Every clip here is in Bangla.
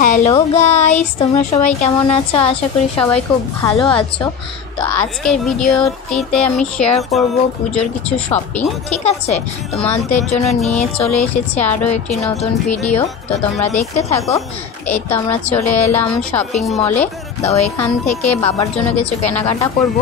হ্যালো গাইস, তোমরা সবাই কেমন আছো? আশা করি সবাই খুব ভালো আছো। তো আজকের ভিডিওটিতে আমি শেয়ার করব পুজোর কিছু শপিং। ঠিক আছে, তোমাদের জন্য নিয়ে চলে এসেছি আরও একটি নতুন ভিডিও। তো তোমরা দেখতে থাকো। এই তো আমরা চলে এলাম শপিং মলে। তো এখান থেকে বাবার জন্য কিছু কেনাকাটা করব।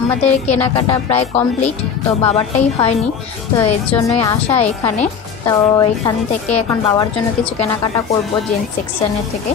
আমাদের কেনাকাটা প্রায় কমপ্লিট, তো বাবারটাই হয়নি, তো এর জন্যই আসা এখানে। তো এখান থেকে এখন বাবার জন্য কিছু কেনাকাটা করব জেন্টস সেকশনের থেকে।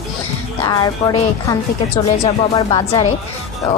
তারপরে এখান থেকে চলে যাব আবার বাজারে। তো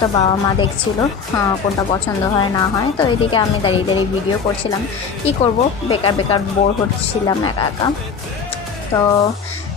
তো বাবা মা দেখছিল কোনটা পছন্দ হয় না হয়। তো এদিকে আমি দাঁড়িয়ে দাঁড়িয়ে ভিডিও করছিলাম। কি করব, বেকার বেকার বোর হচ্ছিলাম একা একা। তো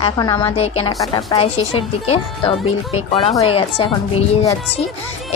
এখন আমাদের কেনাকাটা প্রায় শেষের দিকে। তো বিল পে করা হয়ে গেছে, এখন বেরিয়ে যাচ্ছি।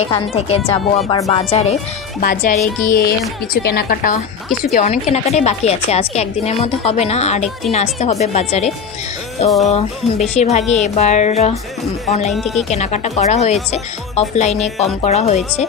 এখান থেকে যাব আবার বাজারে গিয়ে কিছু কেনাকাটা, অনেক কেনাকাটাই বাকি আছে। আজকে একদিনের মধ্যে হবে না, আর একদিন আসতে হবে বাজারে। তো বেশিরভাগই এবার অনলাইন থেকেই কেনাকাটা করা হয়েছে, অফলাইনে কম করা হয়েছে।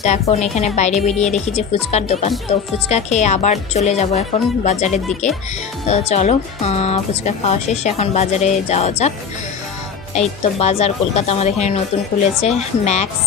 তো এখন এখানে বাইরে বেরিয়ে দেখি যে ফুচকার দোকান। তো ফুচকা খেয়ে আবার চলে যাব এখন বাজারের দিকে। তো চলো, ফুচকা খাওয়া শেষ, এখন বাজারে যাওয়া যাক। এই তো বাজার কলকাতা আমাদের এখানে নতুন খুলেছে, ম্যাক্স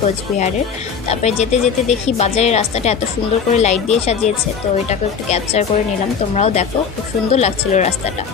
কোচবিহারের। তারপরে যেতে যেতে দেখি বাজারের রাস্তাটা এত সুন্দর করে লাইট দিয়ে সাজিয়েছে, তো এটাকে একটু ক্যাপচার করে নিলাম। তোমরাও দেখো, খুব সুন্দর লাগছিল রাস্তাটা।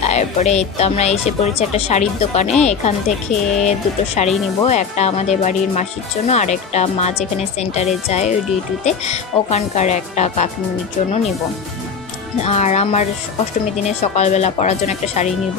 তারপরে তো আমরা এসে পড়েছি একটা শাড়ির দোকানে। এখান থেকে দুটো শাড়ি নিব, একটা আমাদের বাড়ির মাসির জন্য, আর একটা মা যেখানে সেন্টারে যায় ওই ডিউটিতে, ওখানকার একটা কাকিনির জন্য নিব। আর আমার অষ্টমী দিনে সকালবেলা পরার জন্য একটা শাড়ি নিব।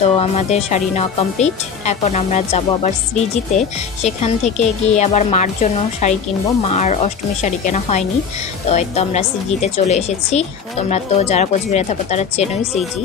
তো আমাদের শাড়ি নেওয়া কমপ্লিট। এখন আমরা যাব আবার শ্রীজিতে, সেখান থেকে গিয়ে আবার মার জন্য শাড়ি কিনবো। মার অষ্টমীর শাড়ি কেনা হয়নি। তো এই তো আমরা শ্রীজিতে চলে এসেছি। তোমরা তো যারা কোচবিহারে থাকো তারা চেনোই শ্রীজি।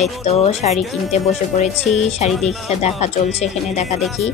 এই তো শাড়ি কিনতে বসে পড়েছি, শাড়ি দেখা চলছে এখানে, দেখা দেখি।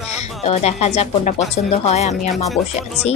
তো দেখা যাক কোনটা পছন্দ হয়। আমি আর মা বসে আছি।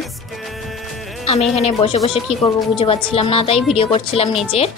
আমি এখানে বসে বসে কী করব বুঝে পাচ্ছিলাম না, তাই ভিডিও করছিলাম নিজের।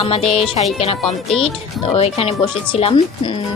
আমাদের শাড়ি কেনা কমপ্লিট। তো এখানে বসেছিলাম,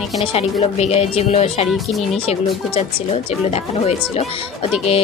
এখানে শাড়িগুলো যেগুলো শাড়ি কিনিনি সেগুলো গুছাচ্ছিল, যেগুলো দেখানো হয়েছিল। ওদিকে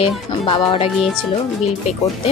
বাবা ওরা গিয়েছিল বিল পে করতে।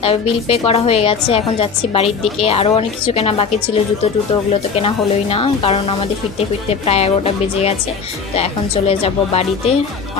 তারপর বিল পে করা হয়ে গেছে, এখন যাচ্ছি বাড়ির দিকে। আরও অনেক কিছু কেনা বাকি ছিল, জুতো ওগুলো তো কেনা হলোই না, কারণ আমাদের ফিরতে ফিরতে প্রায় 11টা বেজে গেছে। তো এখন চলে যাব বাড়িতে,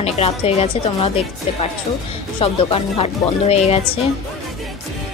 অনেক রাত হয়ে গেছে, তোমরাও দেখতে পাচ্ছ সব দোকানঘাট বন্ধ হয়ে গেছে।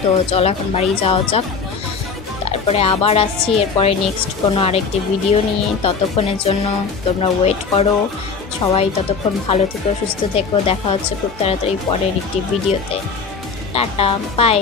তো চলো এখন বাড়ি যাওয়া যাক। তারপরে আবার আসছি এরপরে নেক্সট কোনো আরেকটি ভিডিও নিয়ে। ততক্ষণের জন্য তোমরা ওয়েট করো সবাই। ততক্ষণ ভালো থেকো, সুস্থ থেকো। দেখা হচ্ছে খুব তাড়াতাড়ি পরের একটি ভিডিওতে। Tata, by.